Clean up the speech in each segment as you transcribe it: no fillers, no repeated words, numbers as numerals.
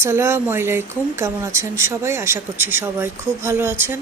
আসসালামু আলাইকুম। কেমন আছেন সবাই? আশা করছি সবাই খুব ভালো আছেন।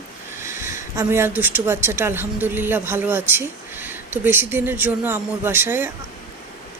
আমি আর দুষ্টু বাচ্চাটা আলহামদুলিল্লাহ ভালো আছি। তো বেশি দিনের জন্য আম্মুর বাসায়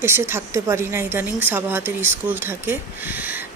এসে থাকতে পারি না ইদানিং। সাবাহাতের স্কুল থাকে,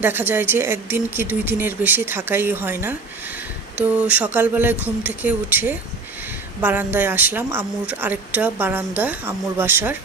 দেখা যায় যে একদিন কি 2 দিনের বেশি থাকাই হয় না। তো সকালবেলায় ঘুম থেকে উঠে বারান্দায় আসলাম, আম্মুর আরেকটা বারান্দা আম্মুর বাসার।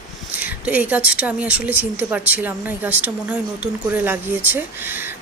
তো এই গাছটা আমি আসলে চিনতে পারছিলাম না, এই গাছটা মনে হয় নতুন করে লাগিয়েছে,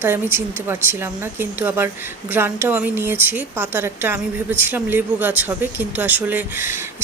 তাই আমি চিনতে পারছিলাম না। কিন্তু আবার গ্রানটাও আমি নিয়েছি পাতার একটা, আমি ভেবেছিলাম লেবু গাছ হবে, কিন্তু আসলে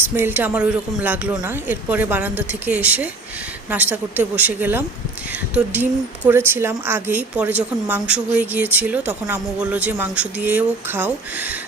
স্মেলটা আমার ওই রকম লাগলো না। এরপরে বারান্দা থেকে এসে নাস্তা করতে বসে গেলাম। তো ডিম করেছিলাম আগেই, পরে যখন মাংস হয়ে গিয়েছিল তখন আম্মু বললো যে মাংস দিয়েও খাও।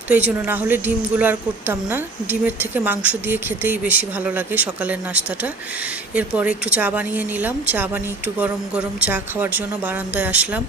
তো এই জন্য, না হলে ডিমগুলো আর করতাম না। ডিমের থেকে মাংস দিয়ে খেতেই বেশি ভালো লাগে সকালের নাস্তাটা। এরপরে একটু চা বানিয়ে নিলাম, চা বানিয়ে একটু গরম গরম চা খাওয়ার জন্য বারান্দায় আসলাম।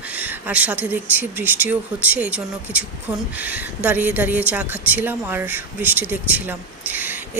আর সাথে দেখছি বৃষ্টিও হচ্ছে, এই জন্য কিছুক্ষণ দাঁড়িয়ে দাঁড়িয়ে চা খাচ্ছিলাম আর বৃষ্টি দেখছিলাম।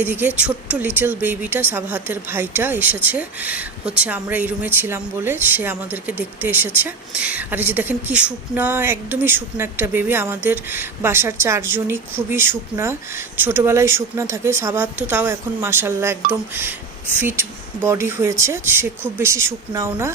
এদিকে ছোট্ট লিটল বেবিটা, সাবাহাতের ভাইটা এসেছে, আমরা এই রুমে ছিলাম বলে সে আমাদেরকে দেখতে এসেছে। আর এই যে দেখেন কি শুকনা, একদমই শুকনা একটা বেবি। আমাদের বাসার 4জনই খুবই শুকনা, ছোটোবেলায় শুকনা থাকে। সাবাহাত তো তাও এখন মাশাল্লাহ একদম ফিট বডি হয়েছে, সে খুব বেশি শুকনাও না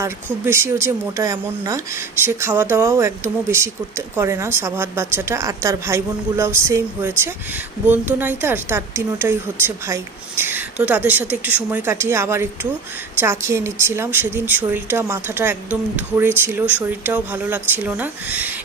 আর খুব বেশিও যে মোটা এমন না। সে খাওয়া দাওয়াও একদমও বেশি করে না সাবাহাত বাচ্চাটা। আর তার ভাই বোনগুলাও সেম হয়েছে, বোন তো নাই তার তিনোটাই হচ্ছে ভাই। তো তাদের সাথে একটু সময় কাটিয়ে আবার একটু চা খেয়ে নিচ্ছিলাম। সেদিন শরীরটা, মাথাটা একদম ধরেছিল, শরীরটাও ভালো লাগছিল না।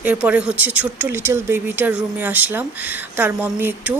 এরপরে ছোট্ট লিটল বেবিটার রুমে আসলাম, তার মাম্মি একটু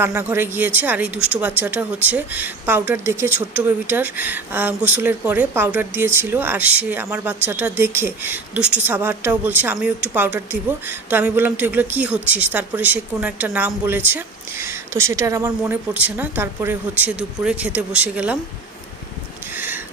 রান্নাঘরে গিয়েছে। আর এই দুষ্টু বাচ্চাটা পাউডার দেখে, ছোট্ট বেবিটার গোসলের পরে পাউডার দিয়েছিল। আর সে, আমার বাচ্চাটা দেখে দুষ্টু সাবাহারটাও বলছে আমিও একটু পাউডার দিব। তো আমি বললাম তুই এগুলো কী হচ্ছিস? তারপরে সে কোনো একটা নাম বলেছে, তো সেটা আর আমার মনে পড়ছে না। তারপরে দুপুরে খেতে বসে গেলাম।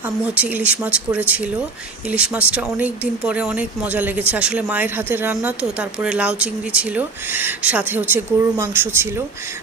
আম্মু ইলিশ মাছ করেছিল। ইলিশ মাছটা অনেক দিন পরে অনেক মজা লেগেছে, আসলে মায়ের হাতের রান্না তো। তারপরে লাউ চিংড়ি ছিল, সাথে গরুর মাংস ছিল।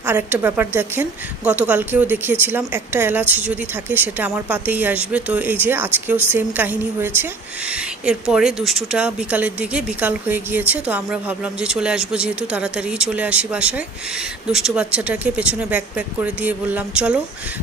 আর একটা ব্যাপার দেখেন, গতকালকেও দেখিয়েছিলাম একটা এলাচ যদি থাকে সেটা আমার পাতেই আসবে। তো এই যে আজকেও সেম কাহিনী হয়েছে। এরপরে দুষ্টুটা বিকালের দিকে, বিকাল হয়ে গিয়েছে, তো আমরা ভাবলাম যে চলে আসবো, যেহেতু তাড়াতাড়িই চলে আসি বাসায়। দুষ্টু বাচ্চাটাকে পেছনে ব্যাক করে দিয়ে বললাম চলো,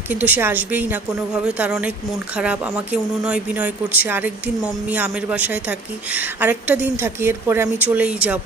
কিন্তু সে আসবেই না কোনোভাবে। তার অনেক মন খারাপ, আমাকে অনুনয় বিনয় করছে, আরেকদিন মম্মি আমের বাসায় থাকি, আরেকটা দিন থাকি, এরপরে আমি চলেই যাব।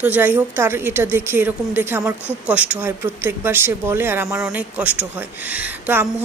তো যাই হোক, তার এটা দেখে, এরকম দেখে আমার খুব কষ্ট হয়, প্রত্যেকবার সে বলে আর আমার অনেক কষ্ট হয়। তো আম্মু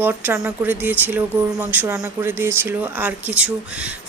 বট রান্না করে দিয়েছিল, গরুর মাংস রান্না করে দিয়েছিল, আর কিছু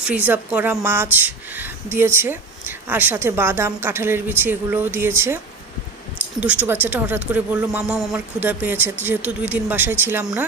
ফ্রিজ আপ করা মাছ দিয়েছে, আর সাথে বাদাম, কাঁঠালের বিচি এগুলোও দিয়েছে। দুষ্টু বাচ্চাটা হঠাৎ করে বলল মামা আমার ক্ষুধা পেয়েছে। যেহেতু 2 দিন বাসায় ছিলাম না,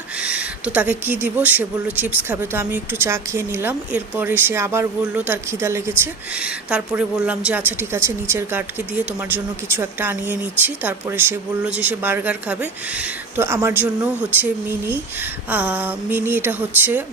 তো তাকে কি দিব? সে বলল চিপস খাবে। তো আমি একটু চা খেয়ে নিলাম। এরপরে সে আবার বলল তার খিদা লেগেছে। তারপরে বললাম যে আচ্ছা ঠিক আছে, নিচের গার্ডকে দিয়ে তোমার জন্য কিছু একটা আনিয়ে নিচ্ছি। তারপরে সে বলল যে সে বার্গার খাবে। তো আমার জন্য মিনি এটা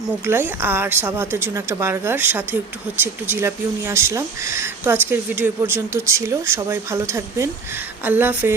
মোগলাই, আর সাবাহাতের জন্য একটা বার্গার, সাথে একটু জিলাপিও নিয়ে আসলাম। তো আজকের ভিডিও এ পর্যন্ত ছিল। সবাই ভালো থাকবেন, আল্লাহ হাফেজ।